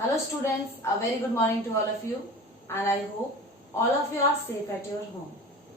Hello students, a very good morning to all of you and I hope all of you are safe at your home.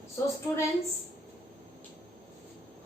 So students,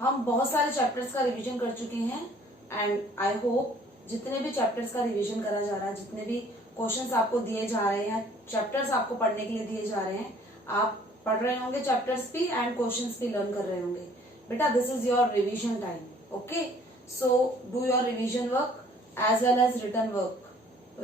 हम बहुत सारे chapters का revision कर चुके हैं and I hope जितने भी chapters का रिवीजन करा जा रहा है, जितने भी क्वेश्चंस आपको दिए जा रहे हैं, चैप्टर्स आपको पढ़ने के लिए दिए जा रहे हैं, आप पढ़ रहे होंगे चैप्टर्स भी एंड क्वेश्चंस भी लर्न कर रहे होंगे. बेटा this is your revision time. Okay, so do your revision work as well as written work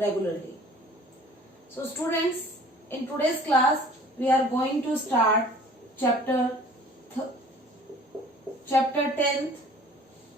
regularly. So students, in today's class we are going to start chapter 10th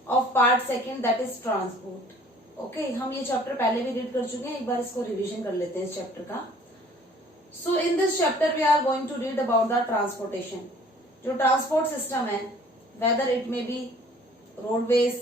of part 2nd, that is transport. Okay, हम ये chapter पहले भी read कर चुके हैं, एक बार इसको revision कर लेते हैं इस चैप्टर का. So in this chapter we are going to read about the transportation. जो ट्रांसपोर्ट सिस्टम है, whether it may be roadways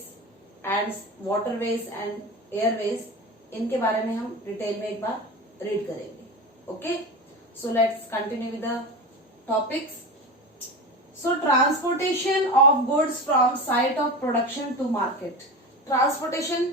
and waterways and airways, इनके बारे में हम डिटेल में एक बार रीड करेंगे. Okay, so let's continue with the topics. So transportation of goods from site of production to market. Transportation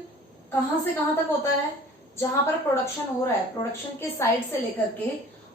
कहां से कहां तक होता है? जहां पर प्रोडक्शन हो रहा है, प्रोडक्शन के साइट से लेकर के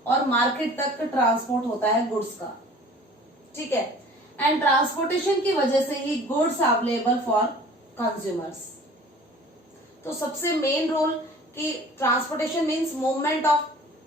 और मार्केट तक ट्रांसपोर्ट होता है गुड्स का. ठीक है, एंड ट्रांसपोर्टेशन की वजह से ही गुड्स अवेलेबल फॉर कंज्यूमर्स. तो सबसे मेन रोल कि transportation means movement of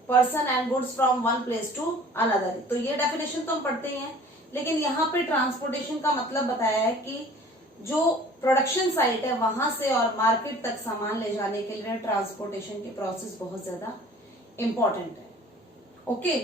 person and goods from one place to another. तो ये डेफिनेशन तो हम पढ़ते ही हैं, लेकिन यहाँ पे ट्रांसपोर्टेशन का मतलब बताया है कि जो प्रोडक्शन साइट है वहां से और मार्केट तक सामान ले जाने के लिए ट्रांसपोर्टेशन की प्रोसेस बहुत ज्यादा इंपॉर्टेंट है. ओके,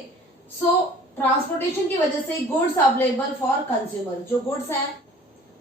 सो ट्रांसपोर्टेशन की वजह से गुड्स अवेलेबल फॉर कंज्यूमर, जो गुड्स हैं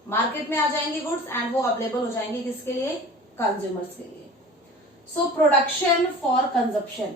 मार्केट में आ जाएंगे गुड्स एंड वो अवेलेबल हो जाएंगे किसके लिए? कंज्यूमर्स के लिए. So production for consumption.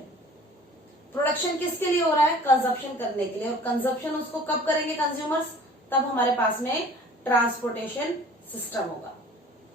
Production किसके लिए हो रहा है? कंजप्शन करने के लिए. और कंजप्शन उसको कब करेंगे कंज्यूमर्स? तब हमारे पास में ट्रांसपोर्टेशन सिस्टम होगा.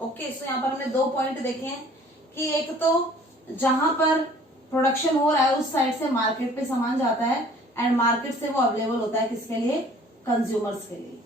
ओके, सो यहाँ पर हमने दो पॉइंट देखे हैं कि एक तो जहां पर प्रोडक्शन हो रहा है उस साइड से मार्केट पे सामान जाता है एंड मार्केट से वो अवेलेबल होता है किसके लिए? कंज्यूमर्स के लिए.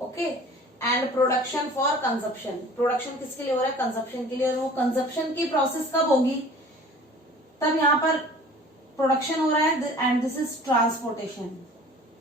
Okay, and production for consumption. Production किसके लिए हो रहा है? कंजप्शन के लिए. और वो कंजप्शन की प्रोसेस कब होगी? तब यहां पर प्रोडक्शन हो रहा है and this is transportation.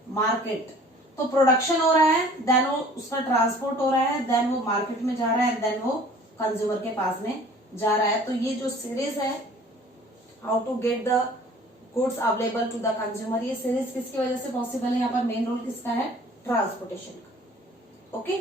Market, तो प्रोडक्शन हो रहा है, देन वो उसका ट्रांसपोर्ट हो रहा है, देन वो मार्केट में जा रहा है, देन वो कंज्यूमर के पास में जा रहा है. तो ये जो सीरीज है how to get the goods available to the consumer, ये सीरीज किसकी वजह से पॉसिबल है? यहाँ पर मेन रोल किसका है? ट्रांसपोर्टेशन का. Okay,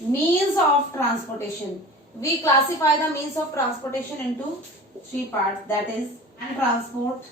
means of transportation. We classify the means of transportation into three parts, that is land transport,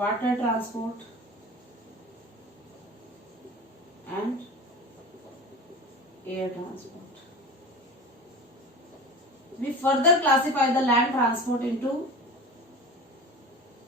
water transport and air transport. We further classify the land transport into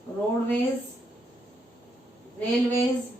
roadways, railways,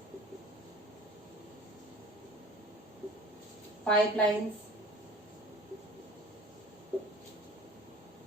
pipelines.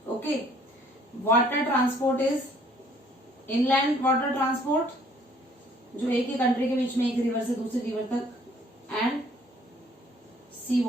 Okay, water transport is inland water transport, जो एक ही country के बीच में एक river से दूसरी river तक, and sea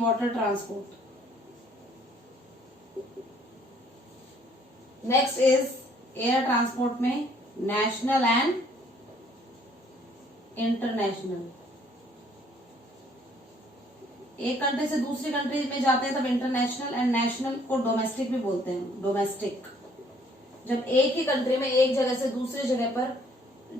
water transport. Next is air transport में national and international. एक कंट्री से दूसरी कंट्री में जाते हैं तब इंटरनेशनल, एंड नेशनल को डोमेस्टिक भी बोलते हैं. डोमेस्टिक, जब एक ही कंट्री में एक जगह से दूसरी जगह पर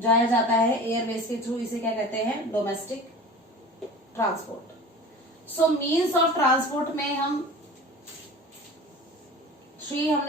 जाया जाता है एयरवेज के थ्रू, इसे क्या कहते हैं? Domestic transport. So means of transport में हमने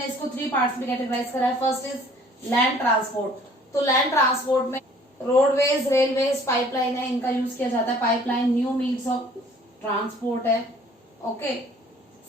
इसको थ्री पार्ट्स में कैटेगराइज करा है. First is land transport. तो लैंड ट्रांसपोर्ट में रोडवेज, रेलवेज, पाइपलाइन है, इनका यूज किया जाता है. Pipeline new means of transport है. Okay,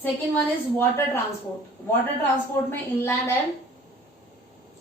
second one is water transport. Water transport में inland and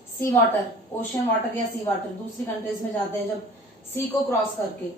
sea water, ocean water या सी वाटर दूसरी कंट्रीज में जाते हैं जब सी को क्रॉस करके.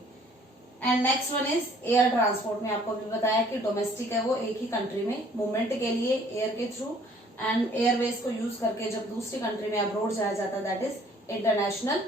And next one is air transport में आपको अभी बताया कि डोमेस्टिक है, वो एक ही कंट्री में मूवमेंट के लिए एयर के थ्रू एंड एयरवेज को यूज करके जब दूसरी कंट्री में अब्रोड जाया जाता है, that is international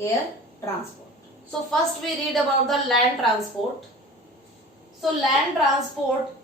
air transport. So first we read about the land transport. So land transport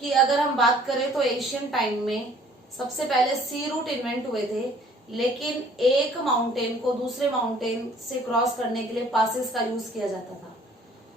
की अगर हम बात करें तो एशियन टाइम में सबसे पहले सी रूट इन्वेंट हुए थे, लेकिन एक माउंटेन को दूसरे माउंटेन से क्रॉस करने के लिए पासेस का यूज किया जाता था।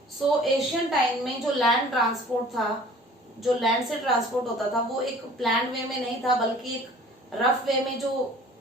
सो एशियन टाइम में जो लैंड ट्रांसपोर्ट था, जो लैंड से ट्रांसपोर्ट होता था, वो एक प्लान वे में नहीं था, बल्कि एक रफ वे में जो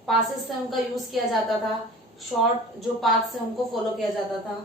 पासेस थे उनका यूज किया जाता था, शॉर्ट जो पाथ से उनको फॉलो किया जाता था।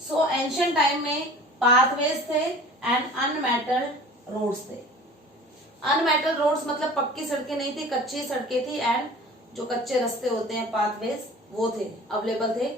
सो एंशियंट टाइम में पाथवेज थे एंड अनमेटल्ड रोड्स थे। अनमेटल्ड रोड्स मतलब पक्की सड़कें नहीं थी, कच्ची सड़कें थी, एंड जो कच्चे रास्ते होते हैं पाथवेज वो थे, अवेलेबल थे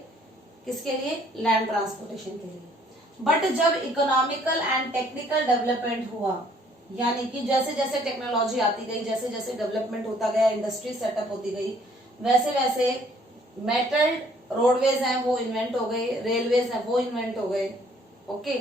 किसके लिए, लैंड ट्रांसपोर्टेशन के लिए। बट जब इकोनॉमिकल एंड टेक्निकल डेवलपमेंट हुआ, यानी कि जैसे जैसे टेक्नोलॉजी आती गई, जैसे जैसे डेवलपमेंट होता गया, इंडस्ट्री सेटअप होती गई, वैसे वैसे मेटल्ड रोडवेज हैं वो इन्वेंट हो गए, रेलवेज हैं वो इन्वेंट हो गए। ओके,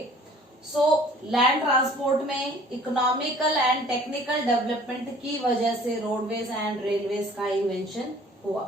सो लैंड ट्रांसपोर्ट में इकोनॉमिकल एंड टेक्निकल डेवलपमेंट की वजह से रोडवेज एंड रेलवेज का इन्वेंशन हुआ।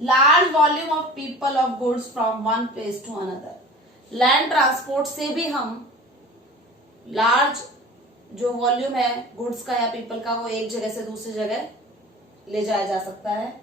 Large volume of people of goods from one place to another. Land transport से भी हम लार्ज जो वॉल्यूम है गुड्स का या पीपल का, वो एक जगह से दूसरी जगह ले जाया जा सकता है।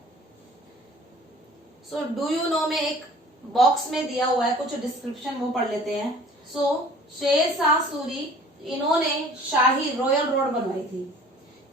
सो डू यू नो में एक बॉक्स में दिया हुआ है कुछ डिस्क्रिप्शन, वो पढ़ लेते हैं। सो शेर शाह सूरी, इन्होंने शाही रॉयल रोड बनवाई थी।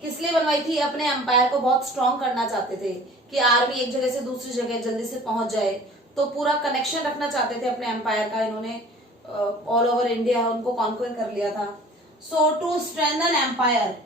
किस लिए बनवाई थी, अपने एम्पायर को बहुत स्ट्रॉन्ग करना चाहते थे कि आर्मी एक जगह से दूसरी जगह जल्दी से पहुंच जाए, तो पूरा कनेक्शन रखना चाहते थे अपने एम्पायर का। इन्होंने ऑल ओवर इंडिया उनको कॉन्क्वेर कर लिया था। सो टू स्ट्रेंथन एम्पायर,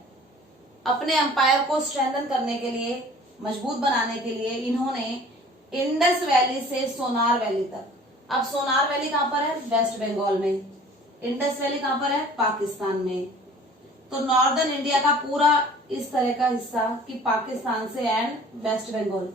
अपने एम्पायर को स्ट्रेंथन करने के लिए, मजबूत बनाने के लिए इन्होंने इंडस वैली से सोनार वैली तक, अब सोनार वैली कहां पर है, वेस्ट बंगाल में, इंडस वैली कहां पर है, पाकिस्तान में। तो नॉर्दर्न इंडिया का पूरा इस तरह का हिस्सा कि पाकिस्तान से एंड वेस्ट बंगाल,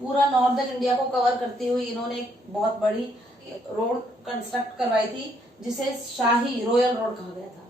पूरा नॉर्दर्न इंडिया को कवर करती हुई इन्होंने एक बहुत बड़ी रोड कंस्ट्रक्ट करवाई थी, जिसे शाही रॉयल रोड कहा गया था।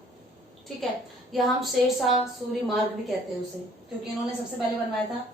ठीक है, या हम शेर शाह सूरी मार्ग भी कहते हैं उसे, क्योंकि इन्होंने सबसे पहले बनवाया था।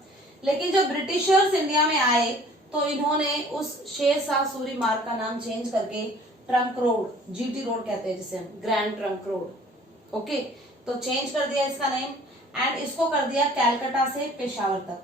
लेकिन जब ब्रिटिशर्स इंडिया में आए तो इन्होंने उस शेर शाह सूरी मार्ग का नाम चेंज करके ट्रंक रोड, जीटी रोड कहते हैं जिसे हम, ग्रैंड ट्रंक रोड। ओके, तो चेंज कर दिया इसका नेम, एंड इसको कर दिया कैलकाटा से पेशावर तक।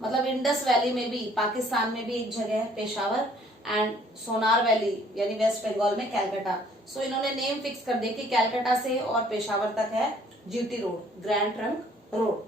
मतलब इंडस वैली में भी, पाकिस्तान में भी एक जगह है पेशावर, एंड सोनार वैली यानी वेस्ट बंगाल में कैलकाटा। सो इन्होंने नेम फिक्स कर दिया कि कैलकाटा से और पेशावर तक है GT road, grand trunk road.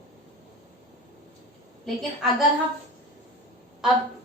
लेकिन अगर हम अब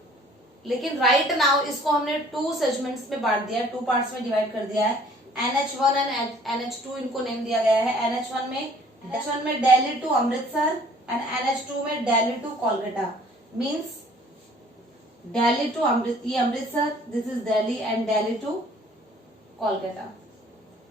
लेकिन राइट नाउ इसको हमने टू सेगमेंट्स में बांट दिया है, टू पार्ट्स में डिवाइड कर दिया है। NH1 एंड NH2 इनको नेम दिया गया है। NH1 में Delhi to Amritsar and NH2 में Delhi to Kolkata. Means Delhi to ये Amritsar, this is Delhi, and Delhi to Kolkata.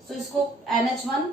So इसको NH1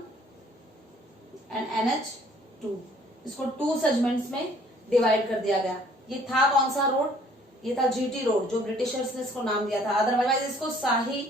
एंड NH2 इसको टू सेगमेंट्स में डिवाइड कर दिया गया। ये था कौन सा रोड, ये था जीटी रोड, जो ब्रिटिशर्स ने इसको नाम दिया था। अदरवाइज इसको शाही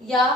या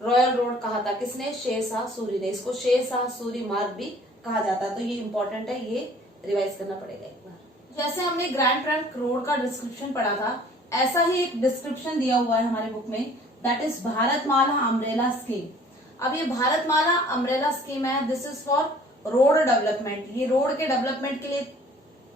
रॉयल रोड कहा था, किसने, शेर शाह सूरी ने। इसको शेर शाह सूरी मार्ग भी कहा जाता है। तो ये इंपॉर्टेंट है, ये रिवाइज करना पड़ेगा एक बार। जैसे हमने ग्रैंड ट्रंक रोड का डिस्क्रिप्शन पढ़ा था, ऐसा ही एक डिस्क्रिप्शन दिया हुआ है हमारे बुक में, that is Bharatmala umbrella scheme. अब ये भारतमाला अम्ब्रेला स्कीम है, this is for road development. ये रोड के डेवलपमेंट के लिए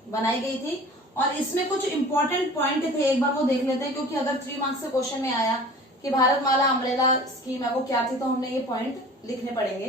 बनाई गई थी, और इसमें कुछ इंपॉर्टेंट पॉइंट थे, एक बार वो देख लेते हैं, क्योंकि अगर 3 मार्क्स से क्वेश्चन में आया कि भारतमाला अम्ब्रेला स्कीम है वो क्या थी, तो हमने ये पॉइंट लिखने पड़ेंगे।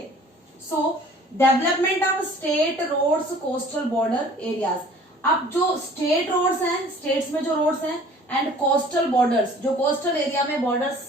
So development of state roads, coastal border areas. अब जो स्टेट रोड्स हैं, स्टेट्स में जो रोड्स हैं, एंड कोस्टल बॉर्डर्स, जो कोस्टल एरिया में बॉर्डर्स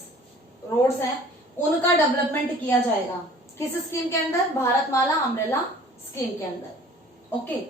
रोड्स हैं, उनका डेवलपमेंट किया जाएगा। किस स्कीम के अंदर, भारतमाला अम्ब्रेला स्कीम के अंदर। ओके,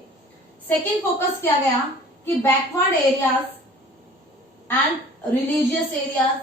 सेकेंड फोकस किया गया कि backward areas and religious areas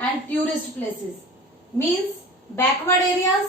and tourist places. Means backward areas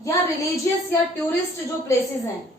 या रिलीजियस या टूरिस्ट जो प्लेसेस हैं,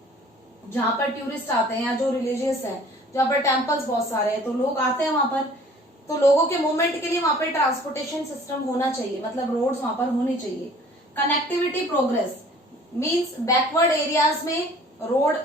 जहां पर टूरिस्ट आते हैं, या जो रिलीजियस है, जहां पर टेम्पल्स बहुत सारे हैं, तो लोग आते हैं वहां पर, तो लोगों के मूवमेंट के लिए वहां पर ट्रांसपोर्टेशन सिस्टम होना चाहिए, मतलब रोड्स वहां पर होनी चाहिए। Connectivity progress means backward areas में रोड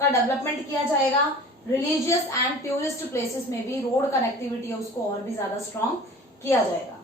का डेवलपमेंट किया जाएगा। रिलीजियस एंड टूरिस्ट प्लेसेस में भी रोड कनेक्टिविटी है उसको और भी ज्यादा स्ट्रॉन्ग किया जाएगा।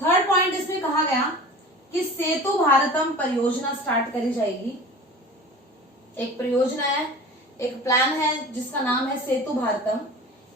थर्ड पॉइंट इसमें कहा गया कि सेतु भारतम परियोजना स्टार्ट करी जाएगी। एक परियोजना है, एक प्लान है जिसका नाम है सेतु भारतम।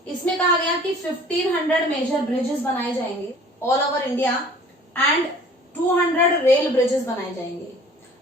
इसमें कहा गया कि 1500 मेजर ब्रिजेस बनाए जाएंगे all over India and 200 rail bridges बनाए जाएंगे।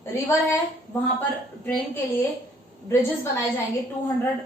रिवर है, वहां पर ट्रेन के लिए ब्रिजेस बनाए जाएंगे, 200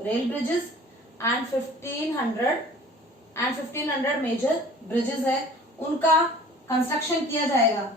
rail bridges and 1500 major bridges है, उनका कंस्ट्रक्शन किया जाएगा।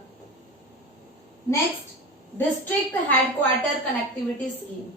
Next, district headquarter connectivity scheme,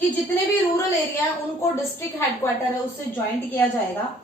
कि जितने भी रूरल एरिया है उनको डिस्ट्रिक्ट हेडक्वार्टर है उससे ज्वाइंट किया जाएगा।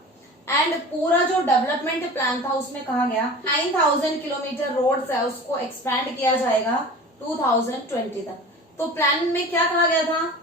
एंड पूरा जो डेवलपमेंट प्लान था उसमें कहा गया 9000 किलोमीटर रोड्स है उसको एक्सपैंड किया जाएगा 2020 तक। तो प्लान में क्या कहा गया था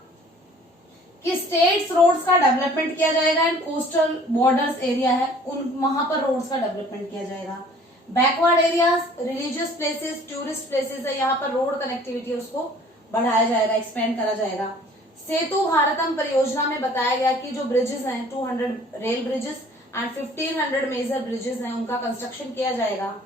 कि स्टेट्स रोड्स का डेवलपमेंट किया जाएगा एंड कोस्टल बॉर्डर्स एरिया है उन वहां पर रोड्स का डेवलपमेंट किया जाएगा। Backward areas, religious places, tourist places है, यहाँ पर रोड कनेक्टिविटी उसको बढ़ाया जाएगा, एक्सपेंड करा जाएगा। सेतु भारतम परियोजना में बताया गया कि जो ब्रिजेस हैं 200 rail bridges and 1500 major bridges हैं उनका कंस्ट्रक्शन किया जाएगा।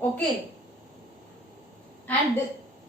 ओके, एंड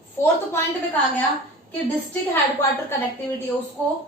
फोर्थ पॉइंट में कहा गया कि डिस्ट्रिक्ट हेडक्वार्टर कनेक्टिविटी है उसको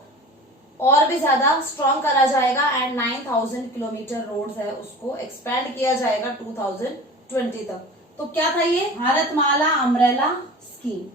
और भी ज्यादा स्ट्रॉन्ग करा जाएगा एंड 9000 किलोमीटर रोड्स है उसको एक्सपैंड किया जाएगा 2020 तक। तो क्या था ये? Bharatmala umbrella scheme.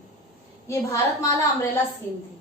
ये भारतमाला अम्ब्रेला स्कीम थी।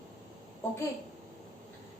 ओके,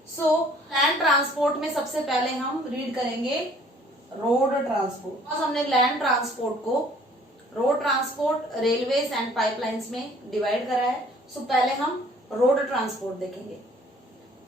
सो लैंड ट्रांसपोर्ट में सबसे पहले हम रीड करेंगे रोड ट्रांसपोर्ट। हमने लैंड ट्रांसपोर्ट को road transport, railways and pipelines में डिवाइड करा है। सो पहले हम रोड ट्रांसपोर्ट देखेंगे।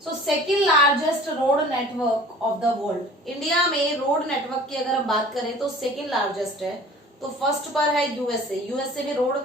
So second largest road network of the world, India में रोड नेटवर्क की अगर हम बात करें तो सेकेंड लार्जेस्ट है। तो फर्स्ट पर है यूएसए। यूएसए में रोड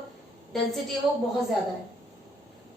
डेंसिटी वो बहुत ज्यादा है।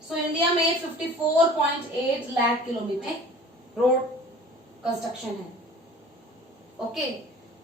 सो इंडिया में 54.8 लाख किलोमीटर रोड कंस्ट्रक्शन है। Okay,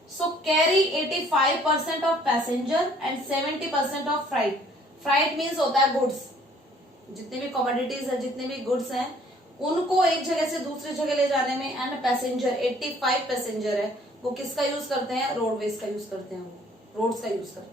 so carry 85% of passenger and 70% of freight. Freight means होता है गुड्स, जितने भी कमोडिटीज है, जितने भी गुड्स हैं उनको एक जगह से दूसरी जगह ले जाने में। एंड पैसेंजर 85 पैसेंजर है, वो किसका यूज करते हैं? रोडवेज का यूज करते हैं, वो रोड्स का यूज करते हैं।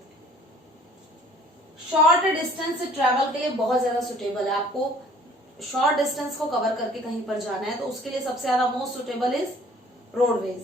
शॉर्ट डिस्टेंस ट्रेवल के लिए बहुत ज्यादा सुटेबल है। आपको शॉर्ट डिस्टेंस को कवर करके कहीं पर जाना है तो उसके लिए सबसे ज्यादा most suitable is roadways.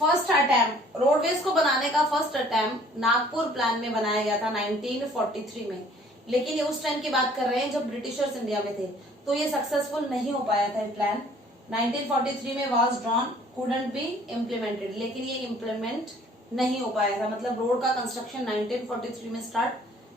First attempt roadways को बनाने का फर्स्ट अटेम्प्ट नागपुर प्लान में बनाया गया था 1943 में। लेकिन ये उस टाइम की बात कर रहे हैं जब ब्रिटिशर्स इंडिया में थे, तो ये सक्सेसफुल नहीं हो पाया था। प्लान 1943 में was drawn, couldn't be implemented, लेकिन ये इम्प्लीमेंट नहीं हो पाया था। मतलब रोड का कंस्ट्रक्शन 1943 में स्टार्ट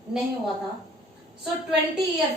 नहीं हुआ था। सो 20 ईयर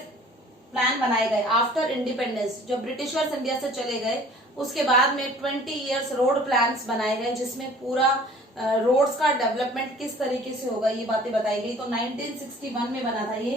प्लान बनाए गए आफ्टर इंडिपेंडेंस। जब ब्रिटिशर्स इंडिया से चले गए उसके बाद में 20 ईयर्स रोड प्लान्स बनाए गए जिसमें पूरा रोड्स का डेवलपमेंट किस तरीके से होगा ये बातें बताई गई। तो 1961 में बना था ये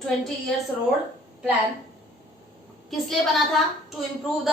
20 ईयर्स रोड प्लान। किस लिए बना था? टू इम्प्रूव द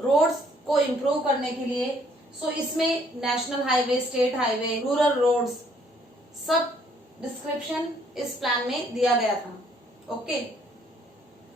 रोड्स को इम्प्रूव करने के लिए। सो इसमें national highway, state highway, rural roads सब डिस्क्रिप्शन इस प्लान में दिया गया था। Okay,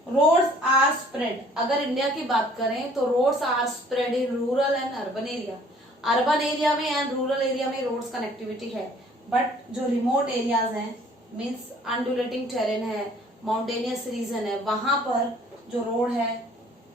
roads are spread. अगर इंडिया की बात करें तो roads are spread in rural and urban area. Urban area में एंड रूरल एरिया में रोड्स कनेक्टिविटी है, बट जो रिमोट एरियाज हैं मीन्स अनड्यूलेटिंग टेरेन है, माउंटेनियस रीजन है, वहां पर जो रोड है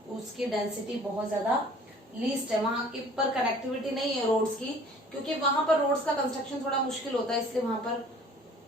उसकी डेंसिटी बहुत ज्यादा लीस्ट है। वहां की पर कनेक्टिविटी नहीं है रोड्स की, क्योंकि वहां पर रोड्स का कंस्ट्रक्शन थोड़ा मुश्किल होता है, इसलिए वहां पर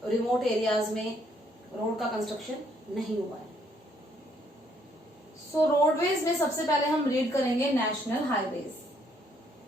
रिमोट एरियाज में रोड का कंस्ट्रक्शन नहीं हुआ है। सो रोडवेज में सबसे पहले हम रीड करेंगे national highways.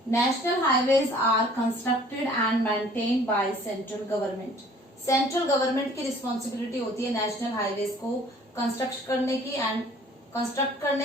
National highways are constructed and maintained by central government. Central government की रिस्पॉन्सिबिलिटी होती है नेशनल हाईवेज को कंस्ट्रक्ट करने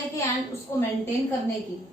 की एंड उसको मेंटेन करने की।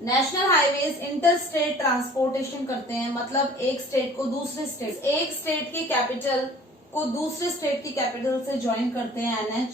National highways inter state transportation करते हैं, मतलब एक स्टेट को दूसरे स्टेट, एक स्टेट की कैपिटल को दूसरे स्टेट की कैपिटल से ज्वाइन करते हैं। एनएच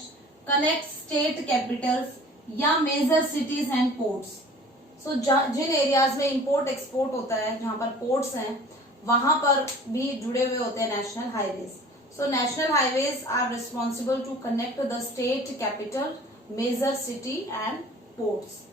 कनेक्ट स्टेट कैपिटल्स या major cities and ports. So जिन एरियाज में इंपोर्ट एक्सपोर्ट होता है, जहां पर पोर्ट्स हैं, वहां पर भी जुड़े हुए होते हैं national highways. So national highways are responsible to connect the state capital, major city and ports.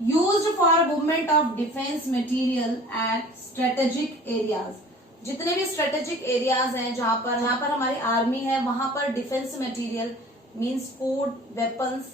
Used for movement of defense material and strategic areas. जितने भी स्ट्रेटेजिक एरियाज हैं जहां पर हमारी आर्मी है, वहां पर defence material means food, weapons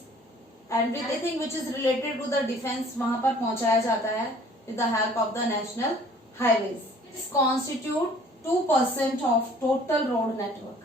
and everything which is related to the defence वहां पर पहुंचाया जाता है with the help of the national highways. It's constitute 2% of total road network.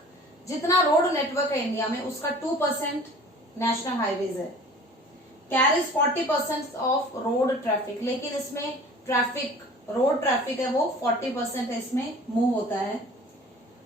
जितना रोड नेटवर्क है इंडिया में उसका 2% नेशनल हाईवेज है. Carries 40% of road traffic. लेकिन इसमें ट्रैफिक, रोड ट्रैफिक है वो 40% है, इसमें मूव होता है.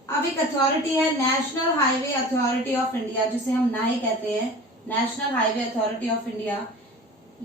अब एक अथॉरिटी है national highway authority of India, जिसे हम नाई कहते हैं, national highway authority of India.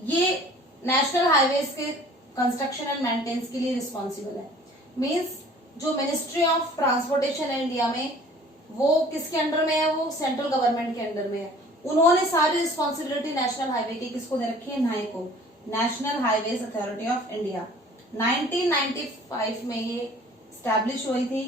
ये नेशनल हाईवेज के कंस्ट्रक्शन एंड मेंटेनेंस के लिए रिस्पॉन्सिबल है. मींस जो मिनिस्ट्री ऑफ ट्रांसपोर्टेशन है इंडिया में, वो किसके अंडर में है? वो सेंट्रल गवर्नमेंट के अंडर में है. उन्होंने सारी रिस्पॉन्सिबिलिटी नेशनल हाईवे की किसको दे रखी है? नाई को, national highways authority of India. 1995 में ये स्टैब्लिश हुई थी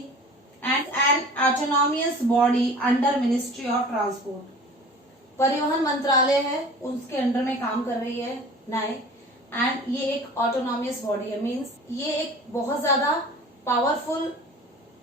and an autonomous body under ministry of transport. परिवहन मंत्रालय है, उसके अंडर में काम कर रही है नाई. एंड ये एक ऑटोनॉमियस बॉडी है, मींस ये एक बहुत ज्यादा पावरफुल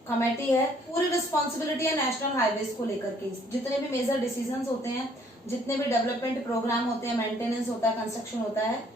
कमेटी है. पूरी रिस्पॉन्सिबिलिटी है नेशनल हाईवेज को लेकर के. जितने भी मेजर डिसीजंस होते हैं, जितने भी डेवलपमेंट प्रोग्राम होते हैं, मेंटेनेंस होता है, कंस्ट्रक्शन होता है,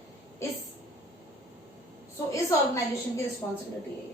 इस ऑर्गेनाइजेशन की रिस्पॉन्सिबिलिटी है.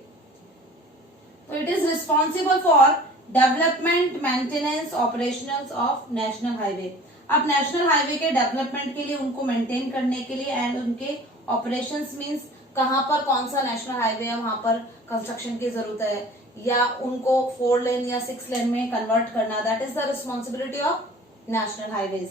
तो it is responsible for development, maintenance, operationals of national highway. अब नेशनल हाईवे के डेवलपमेंट के लिए, उनको मेंटेन करने के लिए एंड उनके ऑपरेशंस मींस कहां पर कौन सा नेशनल हाईवे है वहां पर कंस्ट्रक्शन की जरूरत है, या उनको 4 लेन या 6 लेन में कन्वर्ट करना, that is the responsibility of national highways.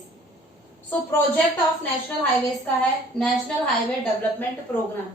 So project of national highways का है national highway development programme.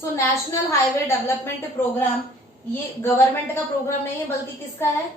So national highway development programme ये गवर्नमेंट का प्रोग्राम नहीं है, बल्कि किसका है?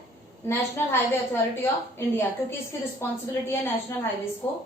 National highway authority of India, क्योंकि इसकी रिस्पॉन्सिबिलिटी है नेशनल हाईवेज को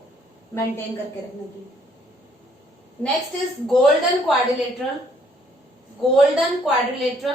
मेंटेन करके रखने की. Next is golden quadrilateral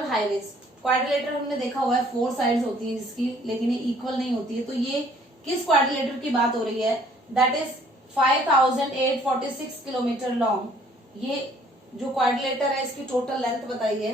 highways. Quadrilateral हमने देखा हुआ है 4 साइड्स होती है जिसकी, लेकिन ये इक्वल नहीं होती है. तो ये किस क्वाड्रिलेटर की बात हो रही है? That is 5846 kilometre long. ये जो क्वाड्रिलेटर है इसकी टोटल लेंथ बताई है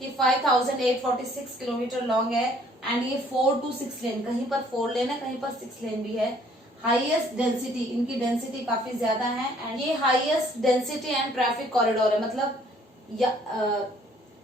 कि 5846 किलोमीटर लॉन्ग है. एंड ये 4 to 6 लेन, कहीं पर 4 लेन है, कहीं पर 6 लेन भी है. हाईएस्ट डेंसिटी, इनकी डेंसिटी काफी ज्यादा है. एंड ये highest density and traffic corridor है. मतलब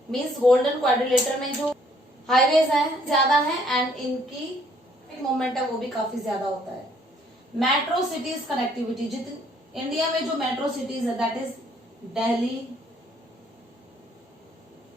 मींस गोल्डन क्वाड्रिलेटर में जो हाईवेज है ज्यादा है एंड इनकी मूवमेंट है वो भी काफी ज्यादा होता है. Metro cities connectivity. जितनी इंडिया में जो मेट्रो सिटीज है that is Delhi,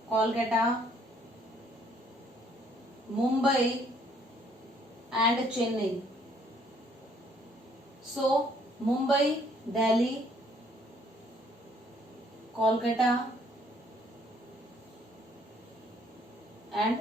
Kolkata, Mumbai and Chennai. So Mumbai, Delhi, Kolkata and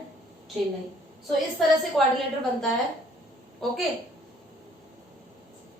Chennai. So इस तरह से क्वाड्रिलेटर बनता है. Okay.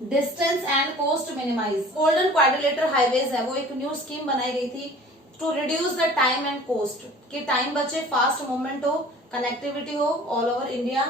Distance and cost minimise. Golden quadrilateral highways है वो एक न्यू स्कीम बनाई गई थी to reduce the time and cost. कि टाइम बचे, फास्ट मूवमेंट हो, कनेक्टिविटी हो all over India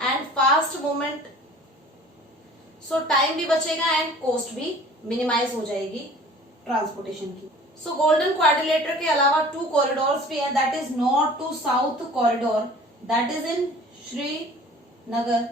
and fast movement. So time भी बचेगा एंड कोस्ट भी मिनिमाइज हो जाएगी ट्रांसपोर्टेशन की. सो गोल्डन क्वाड्रिलेटर के अलावा 2 कॉरिडोर्स भी हैं. That is north to south corridor, that is in Srinagar.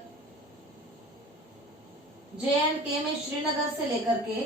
J&K में श्रीनगर से लेकर के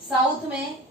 साउथ में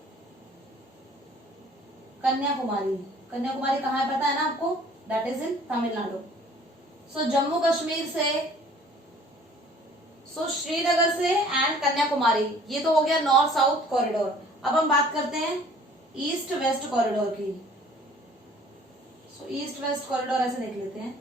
कन्याकुमारी. कन्याकुमारी कहाँ है पता है ना आपको? That is in Tamil Nadu. So Jammu Kashmir से, सो श्रीनगर से एंड कन्याकुमारी, ये तो हो गया नॉर्थ साउथ कॉरिडोर. अब हम बात करते हैं ईस्ट वेस्ट कॉरिडोर की. सो ईस्ट वेस्ट कॉरिडोर ऐसे देख लेते हैं.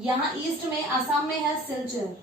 यहाँ ईस्ट में असम में है सिलचर,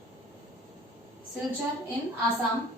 सिलचर इन आसाम.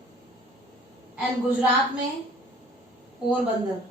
एंड गुजरात में पोरबंदर.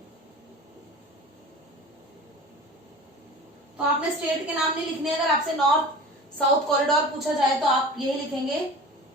तो आपने स्टेट के नाम नहीं लिखने. अगर आपसे नॉर्थ साउथ कॉरिडोर पूछा जाए तो आप यही लिखेंगे,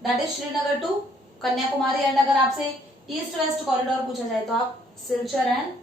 that is Srinagar to Kanyakumari. And अगर आपसे ईस्ट वेस्ट कॉरिडोर पूछा जाए तो आप सिलचर एंड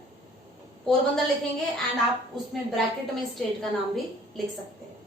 पोरबंदर लिखेंगे. एंड आप उसमें ब्रैकेट में स्टेट का नाम भी लिख सकते हैं.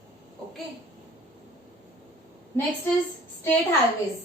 Okay. Next is state highways.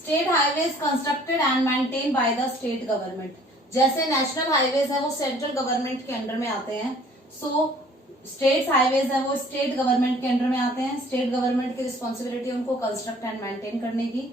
State highways constructed and maintain by the state government. जैसे नेशनल हाईवेज है वो सेंट्रल गवर्नमेंट के अंडर में आते हैं. सो स्टेट हाईवेज है वो स्टेट गवर्नमेंट के अंडर में आते हैं. स्टेट गवर्नमेंट की रिस्पॉन्सिबिलिटी है उनको कंस्ट्रक्ट एंड मेंटेन करने की.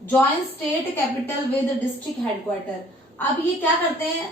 Joint state capital with district headquarter. अब ये क्या करते हैं?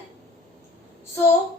सो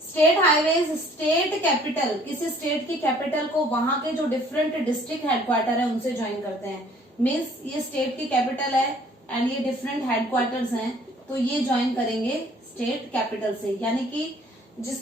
स्टेट हाईवेज स्टेट कैपिटल, किसी स्टेट की कैपिटल को वहां के जो डिफरेंट डिस्ट्रिक्ट हेडक्वार्टर है उनसे ज्वाइन करते हैं. मीन्स ये स्टेट की कैपिटल है एंड ये डिफरेंट हेडक्वार्टर्स हैं, तो ये ज्वाइन करेंगे स्टेट कैपिटल से. यानी कि जिस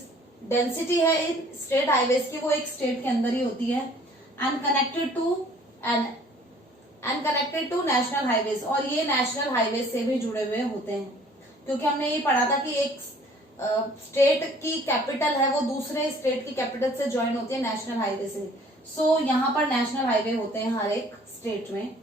डेंसिटी है इन स्टेट हाईवेज की वो एक स्टेट के अंदर ही होती है. And connected to national highways. और ये नेशनल हाईवेज से भी जुड़े हुए होते हैं, क्योंकि हमने ये पढ़ा था कि एक स्टेट की कैपिटल है वो दूसरे स्टेट की कैपिटल से ज्वाइन होती है नेशनल हाईवे से. सो यहाँ पर नेशनल हाईवे होते हैं हर एक स्टेट में.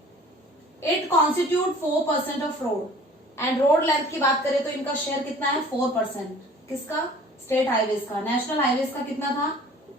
It constitute 4% of road. And road length की बात करें तो इनका शेयर कितना है? 4%. किसका? स्टेट हाईवेज का. नेशनल हाईवेज का कितना था?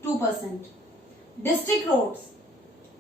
2%. District roads.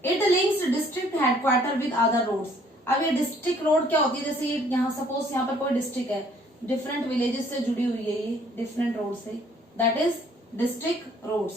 It links district headquarter with other roads. अब ये डिस्ट्रिक्ट रोड क्या होती है? जैसे यहाँ सपोज यहाँ पर कोई डिस्ट्रिक्ट है, डिफरेंट विलेजेस से जुड़ी हुई है ये डिफरेंट रोड से, that is district roads.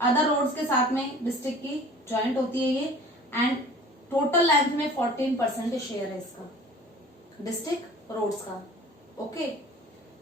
Other roads के साथ में डिस्ट्रिक्ट की ज्वाइंट होती है ये. एंड टोटल लेंथ में 14% शेयर है इसका डिस्ट्रिक्ट रोड्स का. Okay.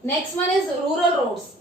Next one is rural roads.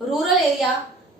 Rural area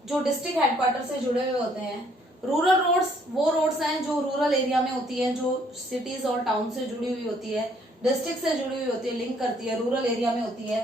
जो डिस्ट्रिक्ट हेडक्वार्टर से जुड़े हुए होते हैं. रूरल रोड्स वो रोड्स हैं जो रूरल एरिया में होती है, जो सिटीज और टाउन से जुड़ी हुई होती है, डिस्ट्रिक्ट से जुड़ी हुई होती है, लिंक करती है, रूरल एरिया में होती है.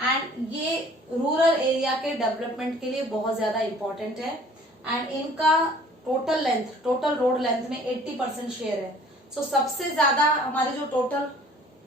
एंड ये रूरल एरिया के डेवलपमेंट के लिए बहुत ज्यादा इंपॉर्टेंट है. एंड इनका total length, total road length में 80% शेयर है. सो सबसे ज्यादा हमारे जो टोटल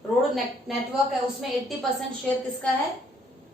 रोड नेटवर्क है उसमें 80% शेयर किसका है?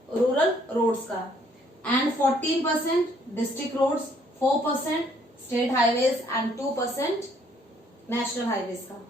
रूरल रोड्स का. And 14% district roads, 4% state highways and 2% national highways का.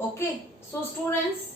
Okay. So students,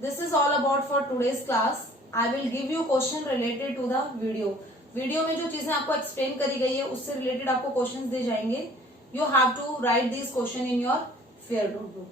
this is all about for today's class. I will give you question related to the video. Video में जो चीजें आपको explain करी गई है उससे रिलेटेड आपको क्वेश्चंस दे जाएंगे. You have to write these question in your fair notebook.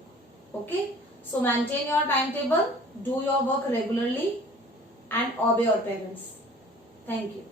Okay? So maintain your timetable, do your work regularly and obey your parents. Thank you.